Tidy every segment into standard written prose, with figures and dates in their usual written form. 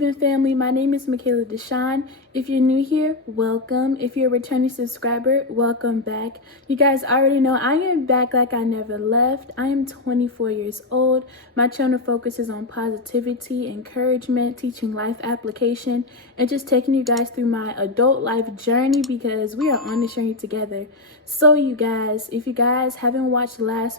YouTube family, my name is Michaela Deshawn. If you're new here, welcome. If you're a returning subscriber, welcome back. You guys already know I am back like I never left. I am 24 years old. My channel focuses on positivity, encouragement, teaching life application, and just taking you guys through my adult life journey because we are on this journey together. So you guys, if you guys haven't watched last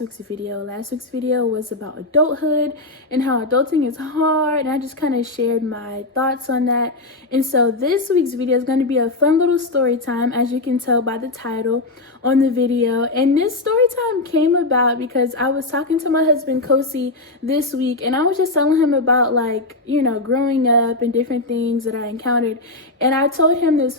week's video was about adulthood and how adulting is hard, and I just kind of shared my thoughts on that. And so this week's video is going to be a fun little story time, as you can tell by the title on the video. And this story time came about because I was talking to my husband Kosi this week, and I was just telling him about, like, you know, growing up and different things that I encountered. And I told him this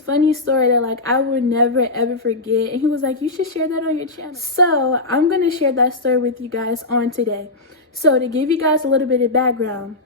funny story that, like, I would never ever forget, and he was like, you should share that on your channel. So I'm gonna share that story with you guys on today. So to give you guys a little bit of background,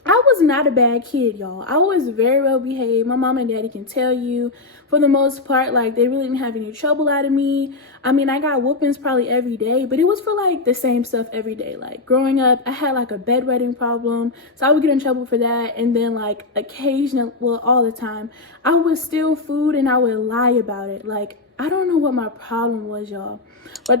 I was not a bad kid, y'all. I was very well behaved. My mom and daddy can tell you, for the most part, like, they really didn't have any trouble out of me. I mean, I got whoopings probably every day, but it was for, like, the same stuff every day. Like, growing up, I had, like, a bedwetting problem, so I would get in trouble for that. And then, like, occasionally, well, all the time, I would steal food and I would lie about it. Like, I don't know what my problem was, y'all. But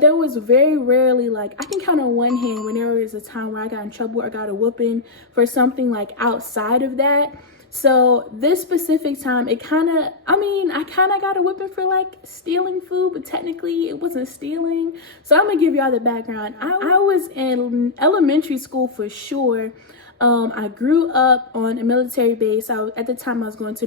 there was very rarely, like, I can count on one hand when there was a time where I got in trouble or got a whooping for something, like, outside of that. So this specific time, it kind of, I kind of got a whipping for, like, stealing food, but technically it wasn't stealing. So I'm gonna give y'all the background. I was in elementary school for sure. I grew up on a military base. At the time I was going to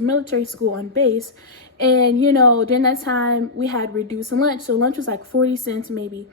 military school on base, and you know, during that time we had reduced lunch, so lunch was like 40 cents maybe.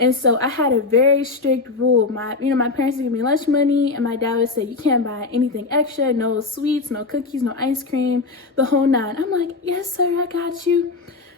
And so I had a very strict rule. My parents would give me lunch money, and my dad would say, you can't buy anything extra, no sweets, no cookies, no ice cream, the whole nine. I'm like, yes sir, I got you.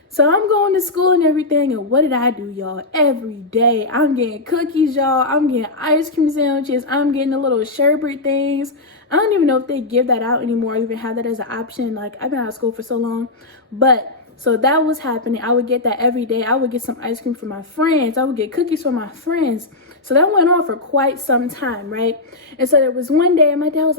So I'm going to school and everything, and what did I do, y'all? Every day I'm getting cookies, y'all. I'm getting ice cream sandwiches. I'm getting the little sherbet things. I don't even know if they give that out anymore, or even have that as an option. Like, I've been out of school for so long. But so that was happening. I would get that every day. I would get some ice cream for my friends. I would get cookies for my friends. So that went on for quite some time, right? And so there was one day, and my dad was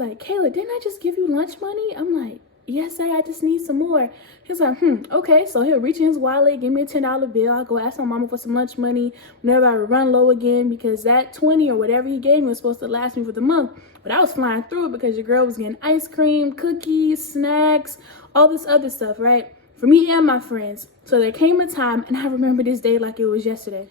like, Kayla, didn't I just give you lunch money? I'm like, yes sir, I just need some more. He's like, okay. So he'll reach in his wallet, give me a $10 bill. I'll go ask my mama for some lunch money whenever I run low again, because that 20 or whatever he gave me was supposed to last me for the month. But I was flying through it because your girl was getting ice cream, cookies, snacks, all this other stuff, right? For me and my friends. So there came a time, and I remember this day like it was yesterday.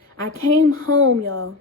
I came home, y'all.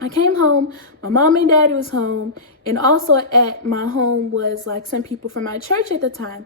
I came home, my mom and daddy was home, and also at my home was like some people from my church at the time.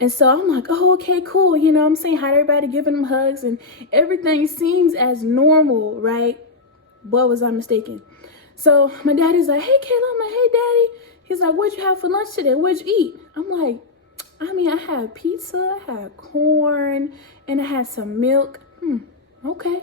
And so I'm like, oh, okay, cool. You know, I'm saying hi to everybody, giving them hugs, and everything seems as normal, right? Boy, was I mistaken. So my daddy's like, hey, Kayla. I'm like, hey, daddy. He's like, what'd you have for lunch today? What'd you eat? I'm like, I had pizza, I had corn, and I had some milk. Okay.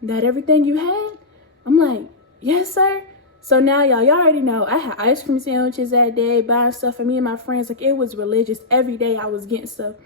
That everything you had? I'm like, yes, sir. So now, y'all already know I had ice cream sandwiches that day, buying stuff for me and my friends. Like, it was religious. Every day I was getting stuff.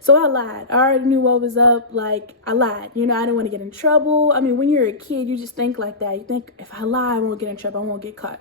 So I lied. I already knew what was up. Like, I lied. You know, I didn't want to get in trouble. I mean, when you're a kid, you just think like that. You think, if I lie, I won't get in trouble. I won't get caught.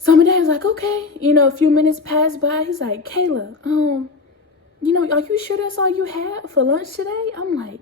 So my dad was like, okay. You know, a few minutes passed by. He's like, Kayla, you know, are you sure that's all you had for lunch today? I'm like,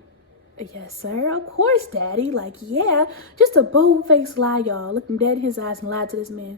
yes, sir. Of course, daddy. Like, yeah. Just a bold-faced lie, y'all. Looked him dead in his eyes and lied to this man.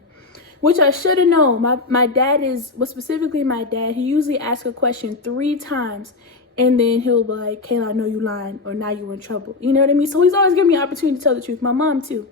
Which I should have known. My dad specifically my dad, he usually asks a question 3 times. And then he'll be like, Kayla, I know you lying, or now you're in trouble. You know what I mean? So he's always giving me an opportunity to tell the truth. My mom, too.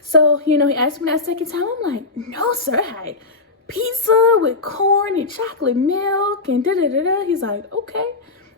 So, you know, he asked me that second time. I'm like, no, sir. I had pizza with corn and chocolate milk and da-da-da-da. He's like, okay.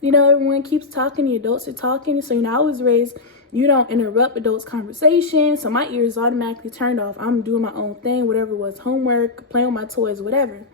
You know, everyone keeps talking, the adults are talking. So, you know, I was raised, you don't interrupt adults' conversation. So my ears automatically turned off. I'm doing my own thing, whatever it was, homework, playing with my toys, whatever.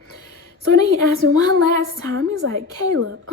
So then he asked me one last time. He's like, Caleb,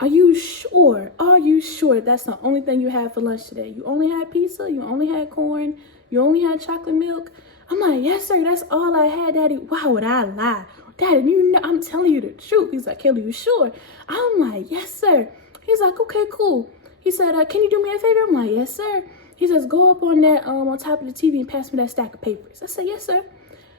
are you sure? Are you sure that's the only thing you had for lunch today? You only had pizza? You only had corn? You only had chocolate milk? I'm like, yes, sir, that's all I had, daddy. Why would I lie? Daddy, you know, I'm telling you the truth. He's like, Kayla, you sure? I'm like, yes, sir. He's like, okay, cool. He said, can you do me a favor? I'm like, yes, sir. He says, go up on that, on top of the TV and pass me that stack of papers. I said, yes, sir.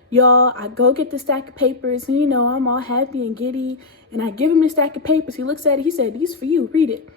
Y'all, I go get the stack of papers, and you know, I'm all happy and giddy, and I give him the stack of papers. He looks at it, he said, "These for you, read it."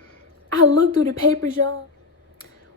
I looked through the papers, y'all.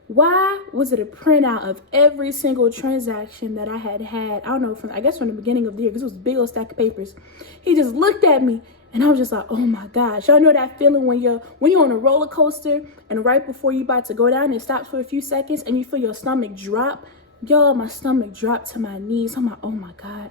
Why was it a printout of every single transaction that I had? I don't know, I guess from the beginning of the year, because it was a big old stack of papers. He just looked at me, and I was just like, oh my gosh. Y'all know that feeling when you're on a roller coaster, and right before you about to go down, it stops for a few seconds, and you feel your stomach drop? Y'all, my stomach dropped to my knees. I'm like, oh my God,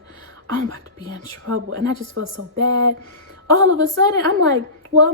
I'm about to be in trouble. And I just felt so bad. All of a sudden, I'm like, well,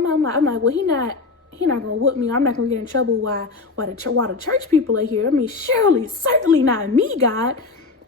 he not gonna whoop me. I'm not gonna get in trouble while the church people are here. I mean, surely, certainly not me, God.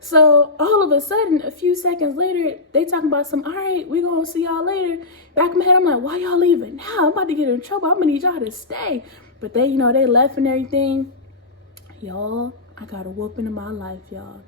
So all of a sudden, a few seconds later, they talking about all right, we gonna see y'all later. Back in my head, I'm like, why y'all leaving now? I'm about to get in trouble. I'm gonna need y'all to stay. But they, they left and everything. Y'all, I got a whooping in my life, y'all.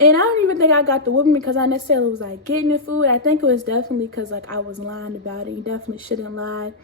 And I don't even think I got the whooping because I necessarily was like getting the food. I think it was definitely because like I was lying about it. You definitely shouldn't lie.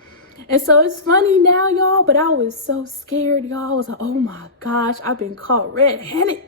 And so it's funny now, y'all, but I was so scared, y'all. I was like, oh my gosh, I've been caught red-handed.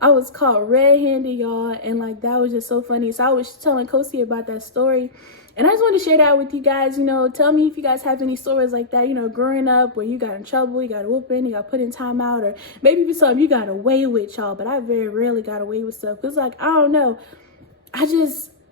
I was caught red-handed, y'all, and like that was just so funny. So I was telling Kosi about that story, and I just wanted to share that with you guys. Tell me if you guys have any stories like that, growing up where you got in trouble, you got a whooping, you got put in timeout, or maybe even something you got away with, y'all. But I very rarely got away with stuff because, like, I don't know,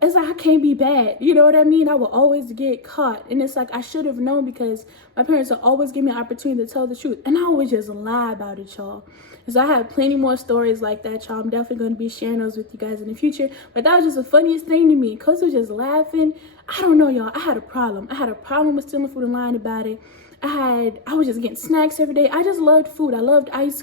it's like I can't be bad. You know what I mean? I will always get caught. And it's like I should have known because my parents will always give me an opportunity to tell the truth. And I always just lie about it, y'all. So I have plenty more stories like that, y'all. I'm definitely going to be sharing those with you guys in the future. But that was just the funniest thing to me. Cause was just laughing. I don't know, y'all. I had a problem. I had a problem with stealing food and lying about it. I was just getting snacks every day. I just loved food. I loved ice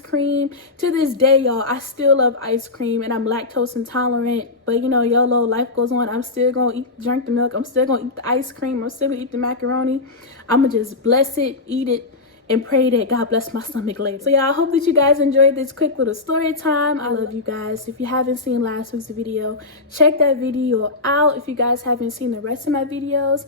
cream. To this day, y'all, I still love ice cream, and I'm lactose intolerant. But YOLO, life goes on. I'm still gonna drink the milk. I'm still gonna eat the ice cream. I'm still gonna eat the macaroni. I'm gonna just bless it, eat it, and pray that God bless my stomach later. So yeah, I hope that you guys enjoyed this quick little story time. I love you guys. If you haven't seen last week's video, check that video out. If you guys haven't seen the rest of my videos,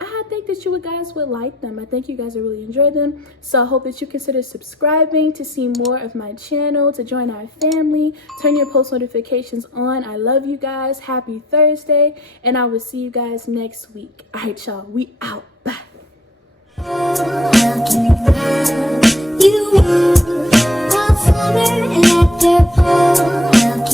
I think that you guys would like them. I think you guys will really enjoy them. So I hope that you consider subscribing to see more of my channel, to join our family, turn your post notifications on. I love you guys. Happy Thursday. And I will see you guys next week. All right, y'all, we out. Bye.